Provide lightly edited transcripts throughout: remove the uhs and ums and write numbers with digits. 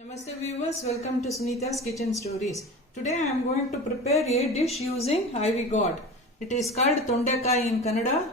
Namaste viewers, welcome to Sunita's Kitchen Stories. Today I am going to prepare a dish using ivy gourd. It is called Tondakai in Kannada,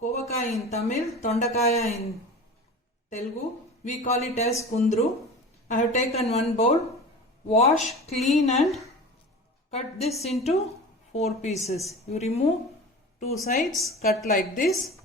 Kovakai in Tamil, Tondakaya in Telugu. We call it as Kundru. I have taken one bowl, wash, clean and cut this into 4 pieces. You remove 2 sides, cut like this,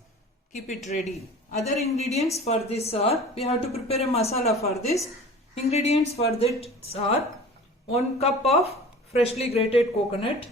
keep it ready. Other ingredients for this are, we have to prepare a masala for this. Ingredients for this are 1 cup of freshly grated coconut,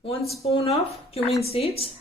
1 spoon of cumin seeds,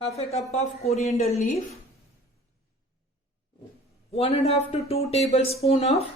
half a cup of coriander leaf, 1.5 to 2 tablespoons of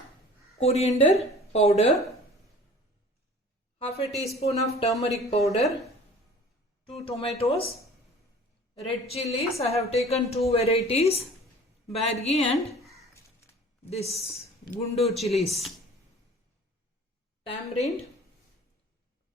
coriander powder, half a teaspoon of turmeric powder, 2 tomatoes, red chilies. I have taken 2 varieties, Badgi and this Gundur chilies, tamarind,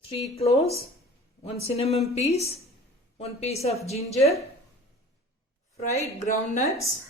3 cloves, 1 cinnamon piece, 1 piece of ginger, fried groundnuts,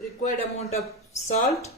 required amount of salt,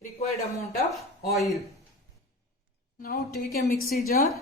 required amount of oil. Now take a mixie jar,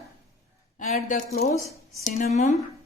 add the cloves, cinnamon,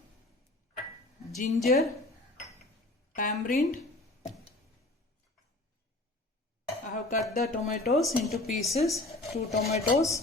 ginger, tamarind. I have cut the tomatoes into pieces, 2 tomatoes.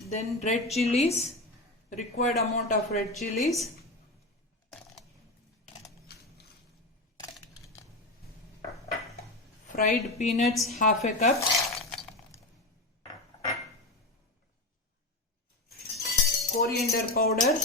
Then red chilies, required amount of red chilies. Fried peanuts, half a cup. Coriander powder.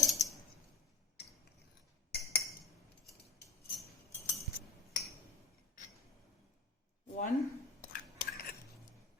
One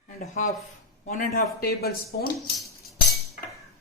and a half tablespoon.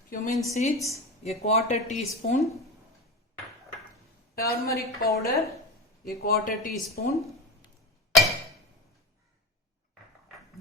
Cumin seeds, a 1/4 teaspoon. Turmeric powder, a 1/4 teaspoon.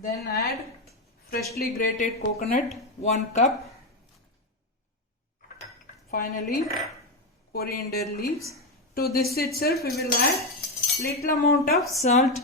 Then add freshly grated coconut, 1 cup. Finally, coriander leaves. To this itself we will add little amount of salt.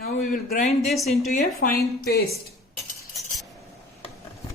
Now we will grind this into a fine paste.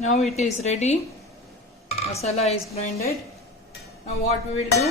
Now it is ready. Masala is grinded. Now what we will do?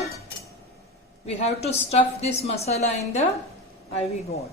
We have to stuff this masala in the ivy gourd.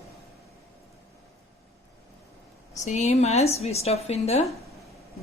Same as we stuff in the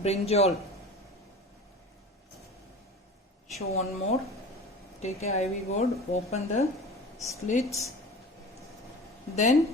brinjal. Show one more. Take a ivy gourd, open the slits. Then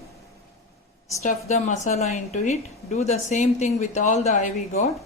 stuff the masala into it. Do the same thing with all the ivy gourd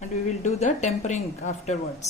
and we will do the tempering afterwards.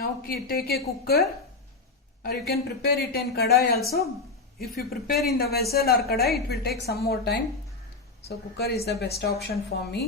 Now take a cooker, or you can prepare it in kadai also. If you prepare in the vessel or kadai, it will take some more time. So cooker is the best option for me.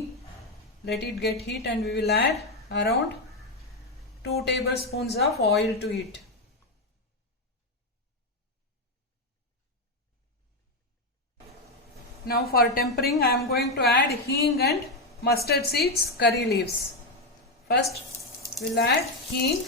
Let it get heat and we will add around 2 tablespoons of oil to it. Now for tempering, I am going to add hing and mustard seeds, curry leaves. First, we'll add hing,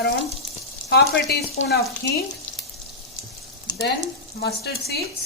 around half a teaspoon of hing, then mustard seeds,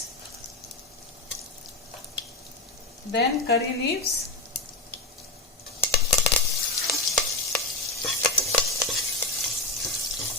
then curry leaves,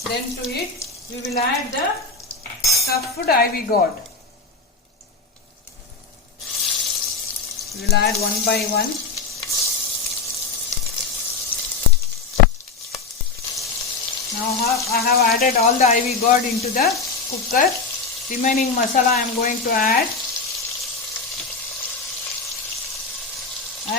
then to it we will add the stuffed ivy gourd. We will add one by one. Now I have added all the ivy gourd into the cooker. Remaining masala I am going to add.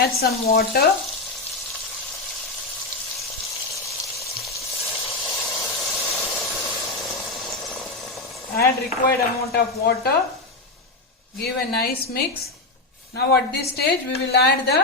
Add some water. Add required amount of water. Give a nice mix. Now at this stage we will add the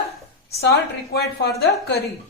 salt required for the curry.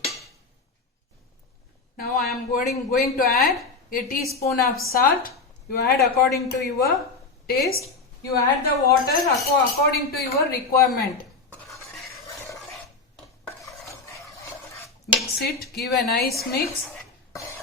Now I am going to add a teaspoon of salt. You add according to your taste. You add the water according to your requirement. Mix it, give a nice mix.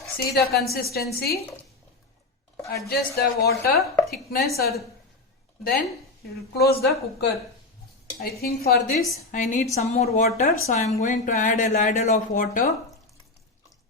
See the consistency. adjust the water thickness, or then you will close the cooker. I think for this I need some more water, so I am going to add a ladle of water.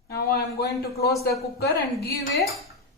Now I am going to close the cooker and give a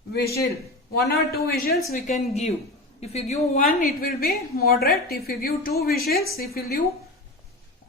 whistle. 1 or 2 whistles we can give. If you give 1, it will be moderate. If you give 2 whistles, if you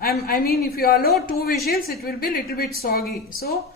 allow 2 whistles, it will be little bit soggy. So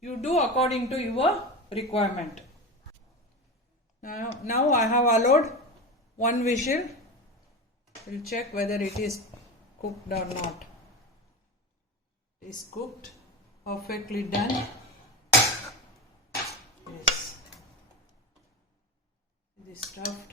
you do according to your requirement. Now I have allowed 1 whistle. We'll check whether it is cooked or not. It is cooked, perfectly done. Yes. The stuffed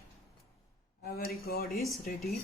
ivory god is ready.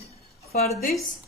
For this,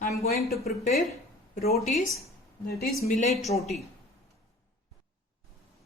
I am going to prepare rotis, that is millet roti.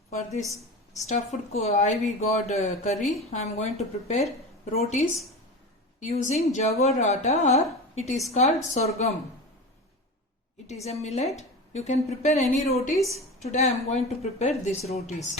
For this stuffed ivy god curry, I am going to prepare rotis using jawar atta, or it is called sorghum. It is a millet. You can prepare any rotis. Today I am going to prepare this rotis.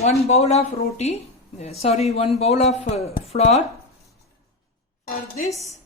1 bowl of roti, 1 bowl of flour. For this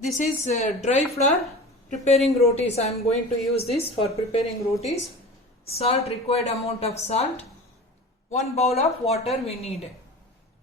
is dry flour. Preparing rotis, I am going to use this for preparing rotis. Salt, required amount of salt. 1 bowl of water we need.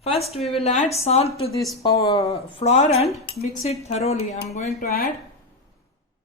First we will add salt to this flour and mix it thoroughly. I am going to add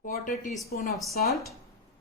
1/4 teaspoon of salt.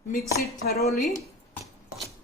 Mix it thoroughly.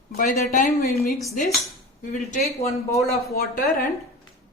By the time we mix this, we will take 1 bowl of water and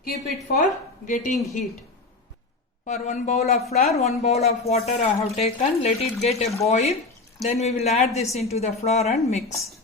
keep it for getting heat. For 1 bowl of flour, 1 bowl of water I have taken. Let it get a boil. Then we will add this into the flour and mix.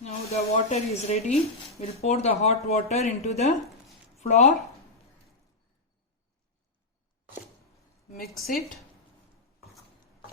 Now the water is ready. We'll pour the hot water into the flour. Mix it.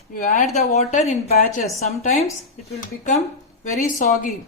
You add the water in batches. Sometimes it will become very soggy.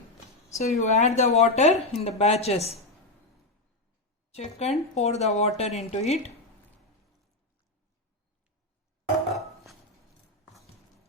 So you add the water in the batches. Check and pour the water into it.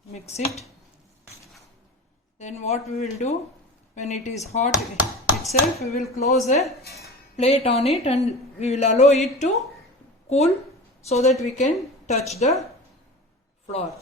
Mix it. Then what we will do, when it is hot itself, we will close a plate on it and we will allow it to cool so that we can touch the flour.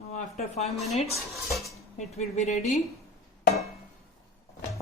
Now after 5 minutes it will be ready.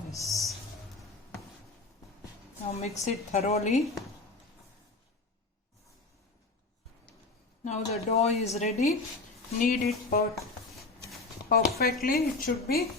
Yes. Now mix it thoroughly. Now the dough is ready. Knead it perfectly. It should be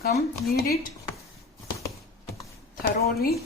knead it thoroughly.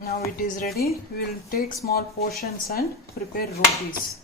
Now it is ready. We will take small portions and prepare rotis.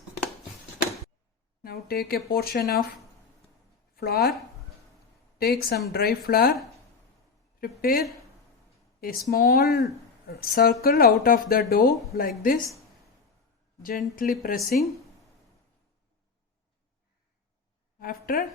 Now take a portion of flour. Take some dry flour. Prepare a small circle out of the dough like this. Gently pressing. After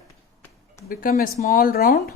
become a small round,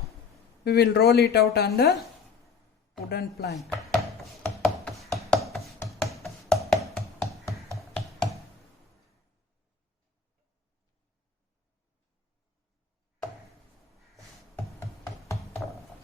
we will roll it out on the wooden plank.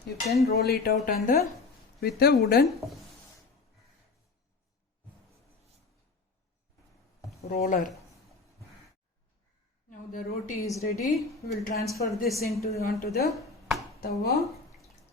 You can roll it out on with a wooden roller. Now the roti is ready. We will transfer this onto the tawa.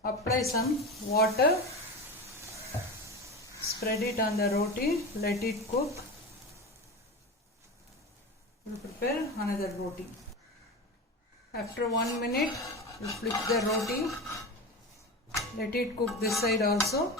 Apply some water. Spread it on the roti. Let it cook. We will prepare another roti. After 1 minute, we flip the roti. Let it cook this side also.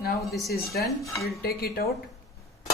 Now this is done. We will take it out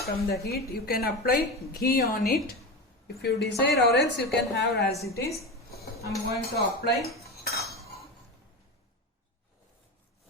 from the heat. You can apply ghee on it if you desire, or else you can have as it is. I am going to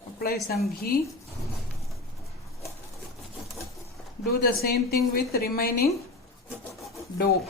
apply some ghee. Do the same thing with remaining dough.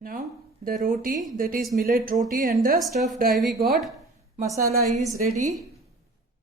Now the roti, that is millet roti, and the stuffed ivy god masala is ready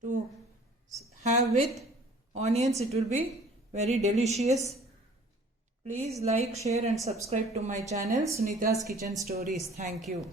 to have with onions. It will be very delicious. Please like, share and subscribe to my channel Sunita's Kitchen Stories. Thank you.